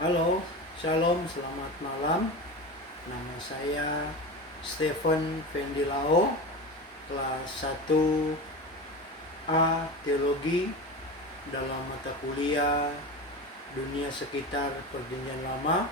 Halo, Shalom, selamat malam. Nama saya Stephen Vendilao, kelas 1A Teologi dalam mata kuliah Dunia Sekitar Perjanjian Lama.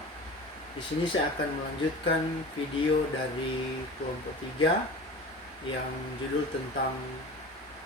Di sini saya akan melanjutkan video dari kelompok 3 yang judul tentang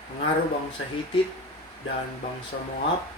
pengaruh bangsa Hitit dan bangsa Moab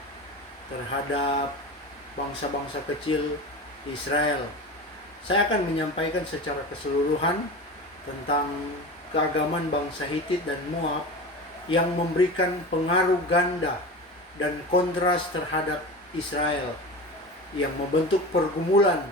terhadap bangsa-bangsa kecil Israel. Saya akan menyampaikan secara keseluruhan tentang keagamaan bangsa Hitit dan Moab yang memberikan pengaruh ganda dan kontras terhadap Israel, yang membentuk pergumulan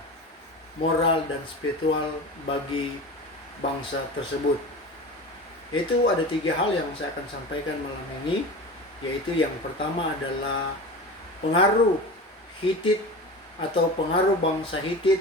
moral dan spiritual bagi bangsa tersebut. Itu ada 3 hal yang saya akan sampaikan malam ini, yaitu yang pertama adalah pengaruh Hitit atau pengaruh bangsa Hitit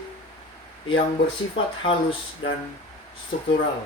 yang bersifat halus dan struktural,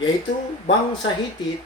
yaitu bangsa Hitit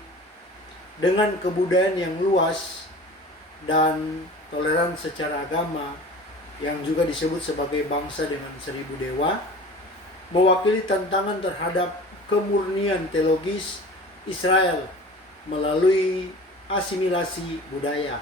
dengan kebudayaan yang luas dan toleran secara agama yang juga disebut sebagai bangsa dengan 1000 dewa, mewakili tantangan terhadap kemurnian teologis Israel melalui asimilasi budaya.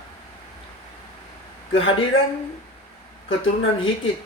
Kehadiran keturunan Hitit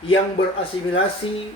yang berasimilasi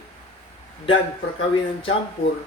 dan perkawinan campur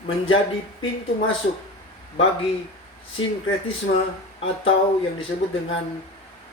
menjadi pintu masuk bagi sinkretisme atau yang disebut dengan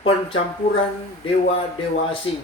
pencampuran dewa-dewa asing.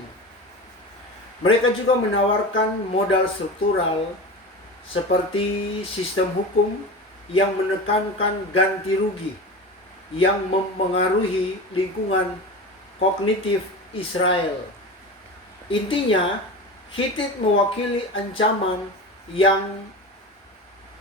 Mereka juga menawarkan modal struktural seperti sistem hukum yang menekankan ganti rugi yang mempengaruhi lingkungan kognitif Israel. Intinya, Hitit mewakili ancaman yang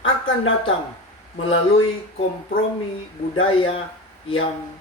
akan datang melalui kompromi budaya yang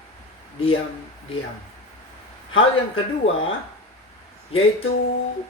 diam-diam. Hal yang kedua yaitu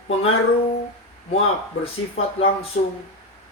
pengaruh Moab bersifat langsung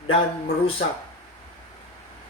dan merusak.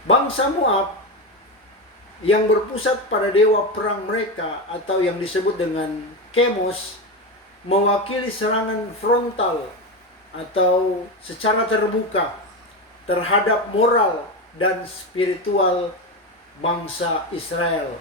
Bangsa Moab yang berpusat pada dewa perang mereka atau yang disebut dengan Chemos mewakili serangan frontal atau secara terbuka terhadap moral dan spiritual bangsa Israel.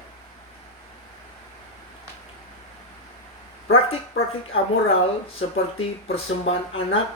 Praktik-praktik amoral seperti persembahan anak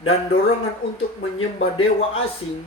dan dorongan untuk menyembah dewa asing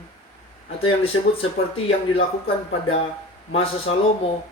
atau yang disebut seperti yang dilakukan pada masa Salomo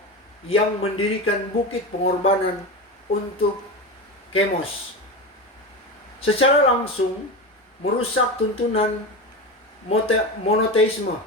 yang mendirikan bukit pengorbanan untuk Chemos, secara langsung merusak tuntunan monoteisme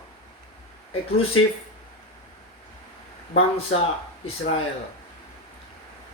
eksklusif bangsa Israel.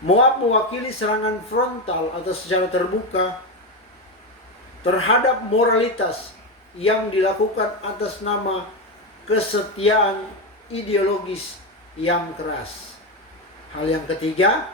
Moab mewakili serangan frontal atau secara terbuka terhadap moralitas yang dilakukan atas nama kesetiaan ideologis yang keras. Hal yang ketiga,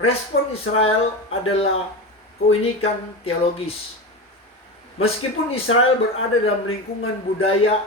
respon Israel adalah keunikan teologis. Meskipun Israel berada dalam lingkungan budaya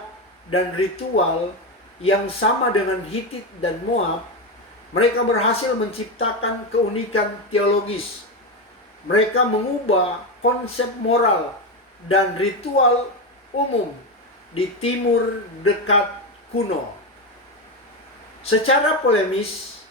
dan ritual yang sama dengan Hitit dan Moab, mereka berhasil menciptakan keunikan teologis. Mereka mengubah konsep moral dan ritual umum di timur dekat kuno. Secara polemis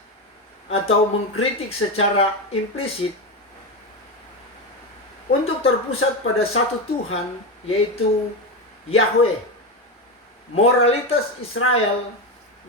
atau mengkritik secara implisit untuk terpusat pada satu Tuhan, yaitu Yahweh. Moralitas Israel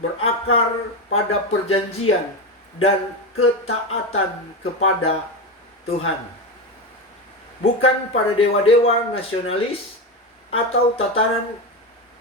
berakar pada perjanjian dan ketaatan kepada Tuhan, bukan pada dewa-dewa nasionalis atau tatanan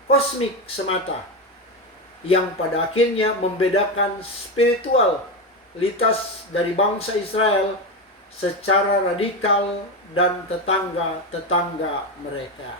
kosmik semata, yang pada akhirnya membedakan spiritualitas dari bangsa Israel secara radikal dan tetangga-tetangga mereka.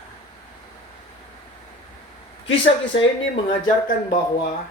Kisah-kisah ini mengajarkan bahwa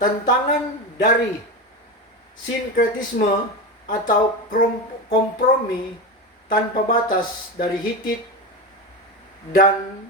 tantangan dari sinkretisme atau kompromi tanpa batas dari Hitit dan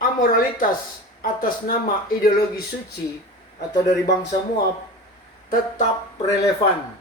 amoralitas atas nama ideologi suci atau dari bangsa Moab tetap relevan.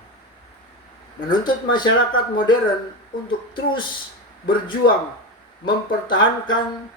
menuntut masyarakat modern untuk terus berjuang mempertahankan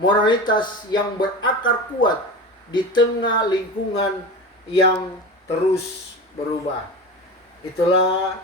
moralitas yang berakar kuat di tengah lingkungan yang terus berubah. Itulah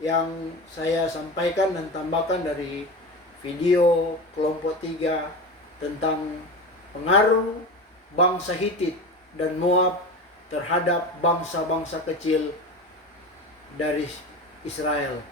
yang saya sampaikan dan tambahkan dari video kelompok 3 tentang pengaruh bangsa Hitit dan Moab terhadap bangsa-bangsa kecil dari Israel.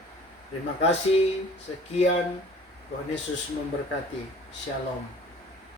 Terima kasih, sekian, Tuhan Yesus memberkati. Shalom.